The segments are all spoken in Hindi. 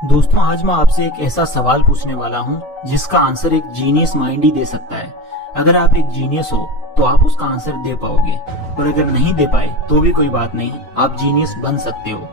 दोस्तों, आज मैं आपसे एक ऐसा सवाल पूछने वाला हूँ जिसका आंसर एक जीनियस माइंड ही दे सकता है। अगर आप एक जीनियस हो तो आप उसका आंसर दे पाओगे, और अगर नहीं दे पाए तो भी कोई बात नहीं, आप जीनियस बन सकते हो।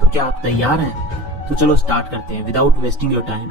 तो क्या आप तैयार हैं? तो चलो स्टार्ट करते हैं विदाउट वेस्टिंग योर टाइम।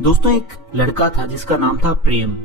दोस्तों, एक लड़का था जिसका नाम था प्रेम।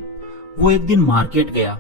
वो एक दिन मार्केट गया।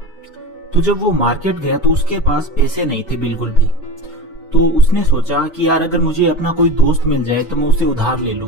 तो जब वो मार्केट गया तो उसके पास पैसे नहीं थे बिल्कुल भी। तो उसने सोचा कि यार, अगर मुझे अपना कोई दोस्त मिल जाए तो मैं उसे उधार ले लूं।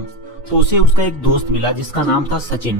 तो उसे उसका एक दोस्त मिला जिसका नाम था सचिन।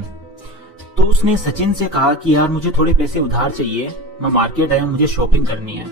तो उसने सचिन से कहा कि यार, मुझे थोड़े पैसे उधार चाहिए, मैं मार्केट आया हूं, मुझे शॉपिंग करनी है।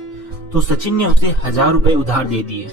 तो सचिन ने उसे 1000 रुपए उधार दे दिए।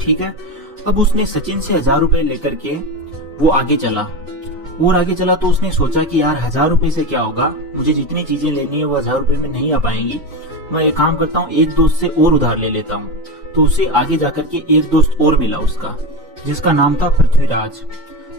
ठीक है। अब उसने सचिन से 1000 रुपए लेकर के वो आगे चला और आगे चला। तो उसने सोचा कि यार, 1000 रुपए से क्या होगा, मुझे जितनी चीजें लेनी है वो 1000 रुपए में नहीं आ पाएंगी। मैं एक काम करता हूँ, एक दोस्त से और उधार ले लेता हूँ। तो उसे आगे जाकर के एक दोस्त और मिला उसका, जिसका नाम था पृथ्वीराज।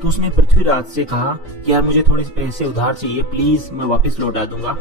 तो उसने पृथ्वीराज से कहा कि यार, मुझे थोड़े पैसे उधार चाहिए, प्लीज, मैं वापस लौटा दूंगा।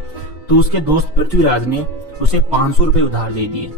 तो उसके दोस्त पृथ्वीराज ने उसे 500 रुपए उधार दे दिए।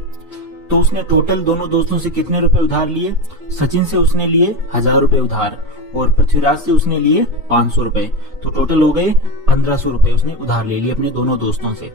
तो उसने टोटल दोनों दोस्तों से कितने रुपए उधार लिए? सचिन से उसने लिए 1000 रुपए उधार और पृथ्वीराज से उसने लिए 500 रुपए। तो टोटल हो गए 1500 रुपए उसने उधार ले लिए अपने दोनों दोस्तों से।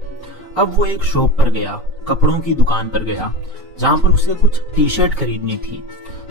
अब वो एक शॉप पर गया, कपड़ों की दुकान पर गया, जहां पर उसे कुछ टी शर्ट खरीदनी थी।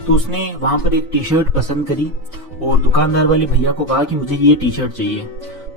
तो उसने वहां पर एक टी शर्ट पसंद करी और दुकानदार वाले भैया को कहा कि मुझे ये टी शर्ट चाहिए।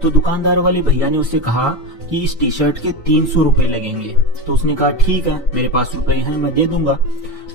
तो दुकानदार वाले भैया ने उससे कहा कि इस टी शर्ट के 300 रुपए लगेंगे। तो उसने कहा ठीक है, मेरे पास रुपए हैं, मैं दे दूंगा।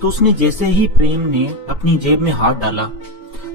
तो उसने जैसे ही प्रेम ने अपनी जेब में हाथ डाला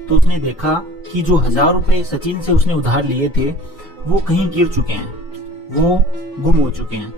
तो उसने देखा कि जो 1000 रुपए सचिन से उसने उधार लिए थे वो कहीं गिर चुके हैं, वो गुम हो चुके हैं।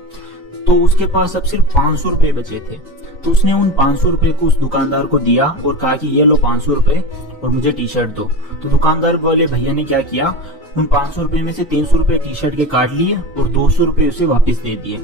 तो उसके पास अब सिर्फ 500 रुपए बचे थे। तो उसने उन 500 रुपए को उस दुकानदार को दिया और कहा कि ये लो 500 रुपए और मुझे टी शर्ट दो। तो दुकानदार वाले भैया ने क्या किया, उन 500 रुपए में से 300 रुपए टी शर्ट के काट लिए और 200 रुपए उसे वापस दे दिए।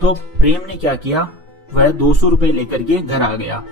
तो प्रेम ने क्या किया, वह 200 रुपए लेकर के घर आ गया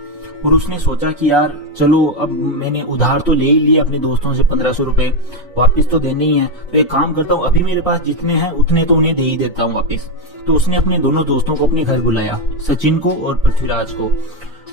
और उसने सोचा कि यार चलो, अब मैंने उधार तो ले ही लिया अपने दोस्तों से 1500 रुपए, वापस तो देने ही है। तो एक काम करता हूँ, अभी मेरे पास जितने हैं उतने तो उन्हें दे ही देता हूँ वापस। तो उसने अपने दोनों दोस्तों को अपने घर बुलाया, सचिन को और पृथ्वीराज को।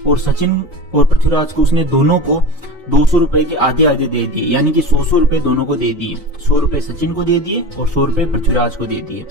और सचिन और पृथ्वीराज को उसने दोनों को 200 रुपए के आधे आधे दे दिए, यानी कि 100 रुपए दोनों को दे दिए। 100 रुपए सचिन को दे दिए और 100 रुपए पृथ्वीराज को दे दिए।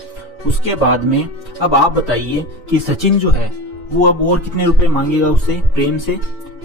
उसके बाद में अब आप बताइए कि सचिन जो है वो अब और कितने रुपए मांगेगा उससे, प्रेम से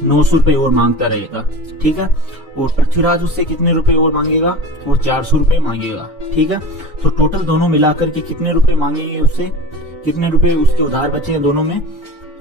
900 रुपए और मांगता रहेगा। ठीक है। और पृथ्वीराज उससे कितने रुपए और मांगेगा, और 400 रुपए मांगेगा। ठीक है। तो टोटल दोनों मिलाकर के कितने रुपए मांगेंगे उससे, कितने रुपए उसके उधार बचे हैं दोनों में?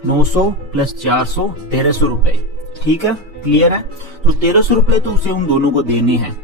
900 प्लस 400, 1300 रुपए। ठीक है, क्लियर है। तो 1300 रुपए तो उसे उन दोनों को देने हैं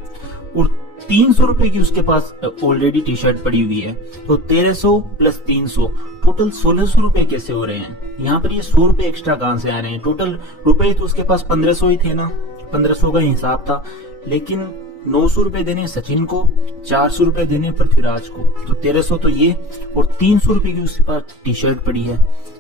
और 300 रुपए की उसके पास ऑलरेडी टी शर्ट पड़ी हुई है। तो 1300 प्लस 300, टोटल 1600 रुपए कैसे हो रहे हैं? यहाँ पर ये 100 रुपए एक्स्ट्रा कहां से आ रहे हैं? टोटल रुपए तो उसके पास 1500 ही थे ना, 1500 का हिसाब था। लेकिन 900 रुपए देने सचिन को, 400 रुपए देने पृथ्वीराज को। तो 1300 तो ये और 300 रुपए की उसके पास टी शर्ट पड़ी है,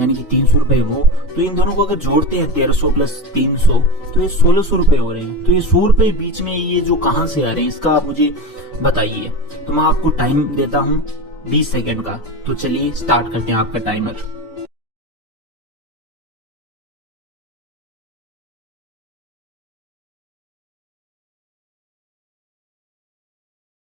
यानी कि 300 रुपए वो। तो इन दोनों को अगर जोड़ते हैं 1300 प्लस 300 तो ये 1600 रुपए हो रहे हैं। तो ये 100 रुपए बीच में ये जो कहां से आ रहे हैं, इसका आप मुझे बताइए। तो मैं आपको टाइम देता हूँ 20 सेकेंड का। तो चलिए स्टार्ट करते हैं आपका टाइमर।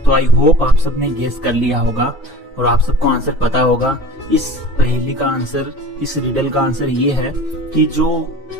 तो आई होप आप सबने गेस कर लिया होगा और आप सबको आंसर पता होगा। इस पहेली का आंसर, इस रिडल का आंसर ये है कि जो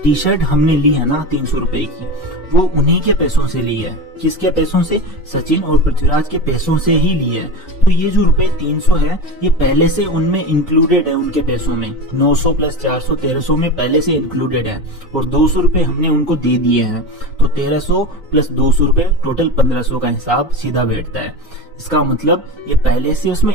टी शर्ट हमने ली है ना 300 रुपए की, वो उन्हीं के पैसों से ली है। किसके पैसों से? सचिन और पृथ्वीराज के पैसों से ही ली है। तो ये जो रुपए 300 है ये पहले से उनमें इंक्लूडेड है, उनके पैसों में। 900 प्लस 400, 1300 में पहले से इंक्लूडेड है और 200 रुपए हमने उनको दे दिए हैं। तो 1300 प्लस 200 रुपए, टोटल 1500 का हिसाब सीधा बैठता है। इसका मतलब ये पहले से उसमें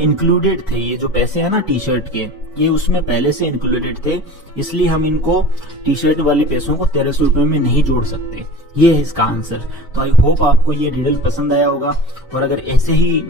इंक्लूडेड थे। ये जो पैसे है ना टी शर्ट के, ये उसमें पहले से इंक्लूडेड थे, इसलिए हम इनको टी शर्ट वाले पैसों को 1300 रुपए में नहीं जोड़ सकते। ये है इसका आंसर। तो आई होप आपको ये रिडल पसंद आया होगा। और अगर ऐसे ही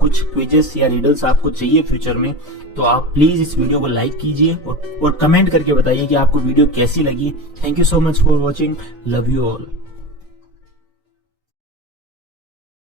कुछ क्विजेस या रिडल्स आपको चाहिए फ्यूचर में, तो आप प्लीज इस वीडियो को लाइक कीजिए और कमेंट करके बताइए कि आपको वीडियो कैसी लगी। Thank you so much for watching. Love you all.